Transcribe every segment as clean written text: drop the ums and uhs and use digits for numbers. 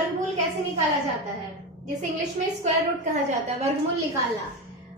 वर्गमूल कैसे निकाला जाता है, जिसे इंग्लिश में स्क्वायर रूट कहा जाता है, वर्गमूल निकालना।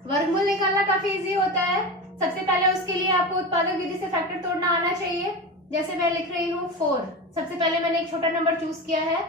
वर्गमूल निकालना काफी इजी होता है। सबसे पहले उसके लिए आपको उत्पादक विधि से फैक्टर तोड़ना आना चाहिए। जैसे मैं लिख रही हूँ 4, सबसे पहले मैंने एक छोटा नंबर चूज किया है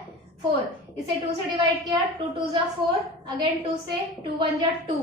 4, इसे 2 से डिवाइड किया, 2 2 जा 4, अगेन 2 से, 2 1 जा 2।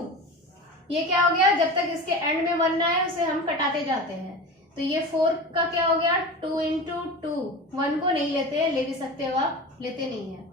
ये क्या हो गया, जब तक इसके एंड में 1 ना आए उसे हम कटाते जाते हैं। तो ये 4 का क्या हो गया, 2 इंटू 2, 1 को नहीं लेते, ले भी सकते हो आप, लेते नहीं है।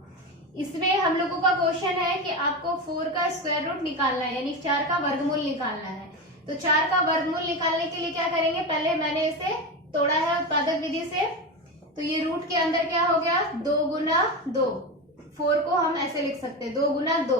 इसमें हम लोगों का क्वेश्चन है कि आपको 4 का स्क्वायर रूट निकालना है, यानी 4 का वर्गमूल निकालना है। तो 4 का वर्गमूल निकालने के लिए क्या करेंगे, पहले मैंने इसे तोड़ा है उत्पादक विधि से। तो ये रूट के अंदर क्या हो गया, 2 गुना 2, 4 को हम ऐसे लिख सकते हैं 2 गुना 2।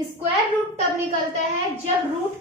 स्क्वायर रूट तब निकलता है जब रूट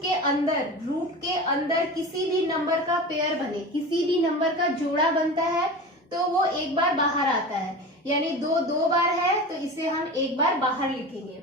के अंदर किसी भी नंबर का पेयर बने, किसी भी नंबर का जोड़ा बनता है तो वो एक बार बाहर आता है। यानी 2 2 बार है तो इसे हम एक बार बाहर लिखेंगे।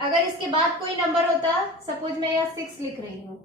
अगर इसके बाद कोई नंबर होता, सपोज मैं यहाँ 6 लिख रही हूँ,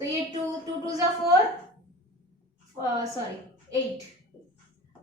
तो ये 2 2 2 जा 4, सॉरी 8,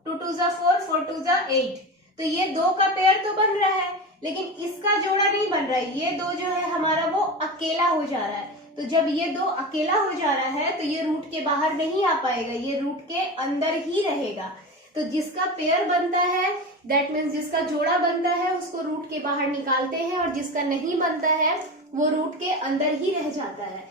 2 2 जा 4, 4 2 जा 8। तो ये 2 का पेयर तो बन रहा है, लेकिन इसका जोड़ा नहीं बन रहा है। ये 2 जो है हमारा वो अकेला हो जा रहा है। तो जब ये 2 अकेला हो जा रहा है तो ये रूट के बाहर नहीं आ पाएगा, ये रूट के अंदर ही रहेगा। तो जिसका पेयर बनता है, दैट मीन्स जिसका जोड़ा बनता है, उसको रूट के बाहर निकालते हैं, और जिसका नहीं बनता है वो रूट के अंदर ही रह जाता है।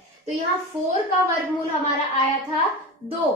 तो यहाँ 4 का वर्गमूल हमारा आया था 2,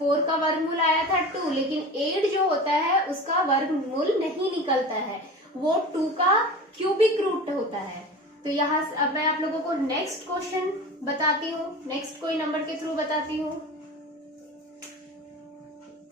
4 का वर्गमूल आया था 2, लेकिन 8 जो होता है उसका वर्गमूल नहीं निकलता है, वो 2 का क्यूबिक रूट होता है। तो यहाँ अब मैं आप लोगों को नेक्स्ट क्वेश्चन बताती हूँ, नेक्स्ट कोई नंबर के थ्रू बताती हूँ।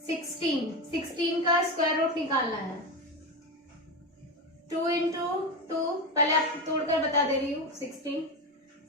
16 का स्क्वायर रूट निकालना है। 2 इंटू 2, पहले आपको तोड़कर बता दे रही हूँ। 16,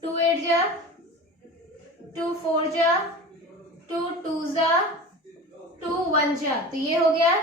2 8 जा, 2 4 जा, 2 2 जा, 2 1 जा। तो ये हो गया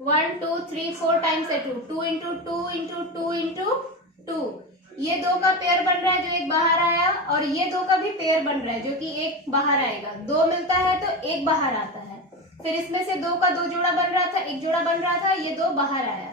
1 2 3 4 टाइम्स है 2, 2 इंटू 2 इंटू 2 इंटू 2। ये 2 का पेयर बन रहा है जो एक बाहर आया, और ये 2 का भी पेयर बन रहा है जो कि एक बाहर आएगा। 2 मिलता है तो एक बाहर आता है। फिर इसमें से 2 का 2 जोड़ा बन रहा था, एक जोड़ा बन रहा था, ये 2 बाहर आया,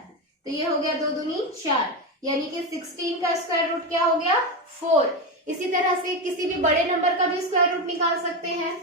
तो ये हो गया 2 दूनी 4, यानी कि 16 का स्क्वायर रूट क्या हो गया, 4। इसी तरह से किसी भी बड़े नंबर का भी स्क्वायर रूट निकाल सकते हैं।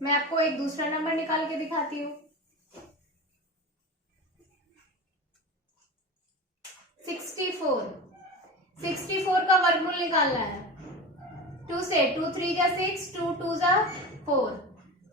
मैं आपको एक दूसरा नंबर निकाल के दिखाती हूँ। 64 का वर्गमूल निकालना है। 2 से, 2 3 जा 6, 2 2 जा 4,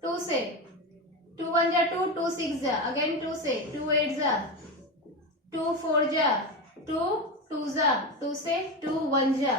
2 से, 2 1 जा 2, 2 6 जा, अगेन 2 से, 2 8 जा, 2 4 जा, 2 2 जा, 2 से 2 1 जा।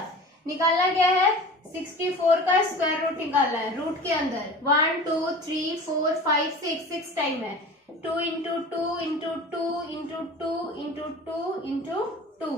निकालना क्या है, 64 का स्क्वायर रूट निकालना है। रूट के अंदर 1 2 3 4 5 6 टाइम है। 2 into 2 into 2 into 2 into 2 into 2,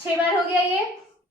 6 बार हो गया। ये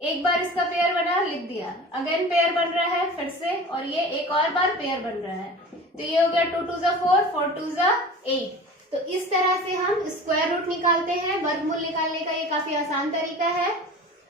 एक बार इसका पेयर बना, लिख दिया, अगेन पेयर बन रहा है फिर से, और ये एक और बार पेयर बन रहा है। तो ये हो गया 2 2 जा 4, 4 2 जा 8। तो इस तरह से हम स्क्वायर रूट निकालते हैं। वर्गमूल निकालने का ये काफी आसान तरीका है।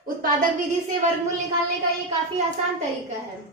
उत्पादक विधि से वर्गमूल निकालने का ये काफी आसान तरीका है।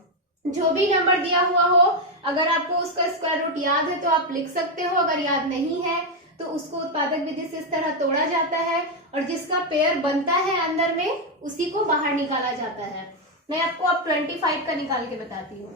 जो भी नंबर दिया हुआ हो, अगर आपको उसका स्क्वायर रूट याद है तो आप लिख सकते हो, अगर याद नहीं है तो उसको उत्पादक विधि से इस तरह तोड़ा जाता है, और जिसका पेयर बनता है अंदर में उसी को बाहर निकाला जाता है। मैं आपको अब 25 का निकाल के बताती हूँ।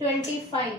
25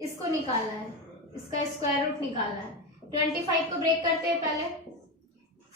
इसको निकालना है, इसका स्क्वायर रूट निकालना है। 25 को ब्रेक करते हैं पहले।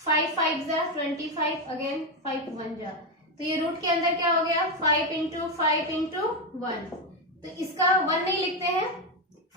5 5 जा 25, अगेन 5 1 जा, तो ये रूट के अंदर क्या हो गया, 5 इंटू 5 इंटू 1। तो इसका 1 नहीं लिखते हैं,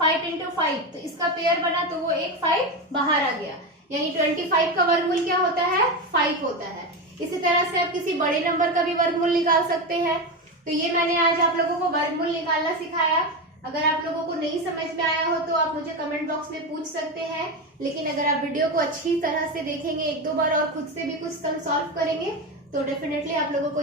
5 इंटू 5, तो इसका पेयर बना तो वो एक 5 बाहर आ गया, यानी 25 का वर्गमूल क्या होता है, 5 होता है। इसी तरह से आप किसी बड़े नंबर का भी वर्गमूल निकाल सकते हैं। तो ये मैंने आज आप लोगों को वर्गमूल निकालना सिखाया। अगर आप लोगों को नहीं समझ में आया हो तो आप मुझे कमेंट बॉक्स में पूछ सकते हैं, लेकिन अगर आप वीडियो को अच्छी तरह से देखेंगे, 1-2 बार और खुद से भी कुछ सम सॉल्व करेंगे, तो डेफिनेटली आप लोगों को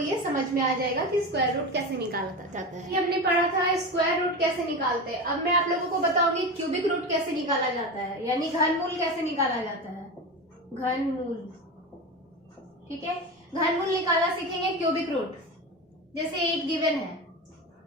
ये समझ में आ जाएगा कि स्क्वायर रूट कैसे निकाला जाता है। ये हमने पढ़ा था स्क्वायर रूट कैसे निकालते हैं। अब मैं आप लोगों को बताऊंगी क्यूबिक रूट कैसे निकाला जाता है, यानी घनमूल कैसे निकाला जाता है, घनमूल। ठीक है, घनमूल निकालना सीखेंगे। क्यूबिक रूट, जैसे 8 गिवन है,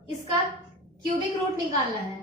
इसका क्यूबिक रूट निकालना है।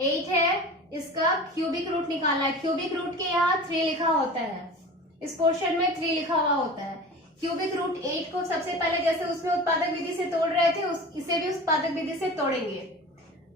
8 है इसका क्यूबिक रूट निकालना है। क्यूबिक रूट के यहाँ 3 लिखा होता है, इस पोर्शन में 3 लिखा हुआ होता है। क्यूबिक रूट 8 को सबसे पहले जैसे उसमें उत्पादक विधि से तोड़ रहे थे इसे भी उत्पादक विधि से तोड़ेंगे।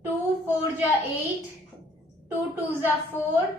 2 4 जा 8, 2 2 जा 4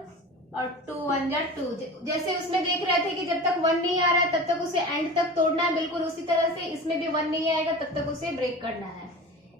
और 2 1 जा 2। जैसे उसमें देख रहे थे कि जब तक 1 नहीं आ रहा है तब तक उसे एंड तक तोड़ना है, बिल्कुल उसी तरह से इसमें भी 1 नहीं आएगा तब तक उसे ब्रेक करना है।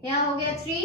यहाँ हो गया 3।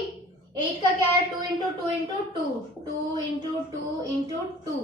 8 का क्या है 2 इंटू 2 इंटू 2, 2 इंटू 2 इंटू 2।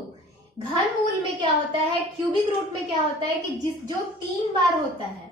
घनमूल में क्या होता है, क्यूबिक रूट में क्या होता है कि जो 3 बार होता है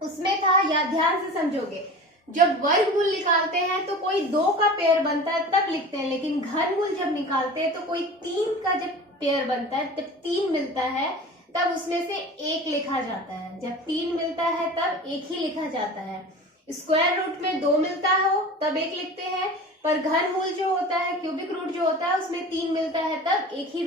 उसमें था, या ध्यान से समझोगे, जब वर्गमूल निकालते हैं तो कोई 2 का पेयर बनता है तब लिखते हैं, लेकिन घनमूल जब निकालते हैं तो कोई 3 का जब पेयर बनता है, जब 3 मिलता है तब उसमें से 1 लिखा जाता है। जब 3 मिलता है तब 1 ही लिखा जाता है। स्क्वायर रूट में 2 मिलता हो तब 1 लिखते हैं, पर घनमूल जो होता है, क्यूबिक रूट जो होता है, उसमें 3 मिलता है तब 1 ही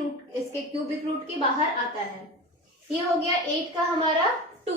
रूट इसके क्यूबिक रूट के बाहर आता है। ये हो गया 8 का हमारा 2।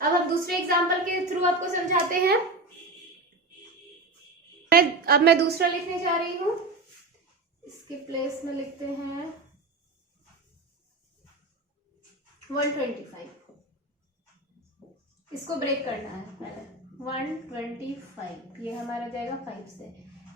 अब हम दूसरे एग्जाम्पल के थ्रू आपको समझाते हैं। अब मैं दूसरा लिखने जा रही हूं, इसके प्लेस में लिखते हैं 125। इसको ब्रेक करना है पहले। 125 ये हमारा जाएगा 5 से।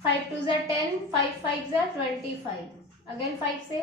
5 2 जा 10, 5 5 जा 25, अगेन 5 से,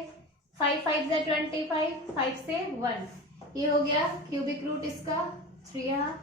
5 5 जा 25, 5 से 1। ये हो गया क्यूबिक रूट इसका 3। यहाँ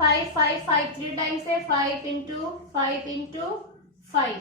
5 5 5 3 टाइम्स है, 5 इंटू 5 इंटू 5।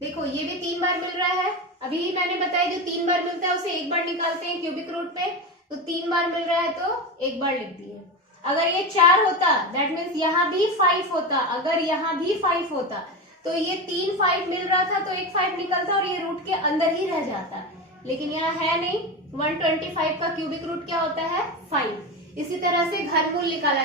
देखो ये भी 3 बार मिल रहा है। अभी मैंने बताया जो 3 बार मिलता है उसे 1 बार निकालते हैं क्यूबिक रूट पे, तो 3 बार मिल रहा है तो 1 बार लिख दिए। अगर ये 4 होता दैट मीन्स यहाँ भी 5 होता, अगर यहाँ भी 5 होता तो ये 3 5 मिल रहा था तो 1 5 निकलता और ये रूट के अंदर ही रह जाता, लेकिन यहाँ है नहीं। 125 का क्यूबिक रूट क्या होता है 5। इसी तरह से घनमूल निकाला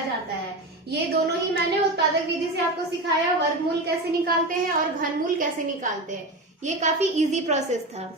जाता है। ये दोनों ही मैंने उत्पादक विधि से आपको सिखाया, वर्गमूल कैसे निकालते हैं और घनमूल कैसे निकालते हैं। ये काफी इजी प्रोसेस था।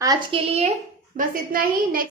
आज के लिए बस इतना ही। नेक्स्ट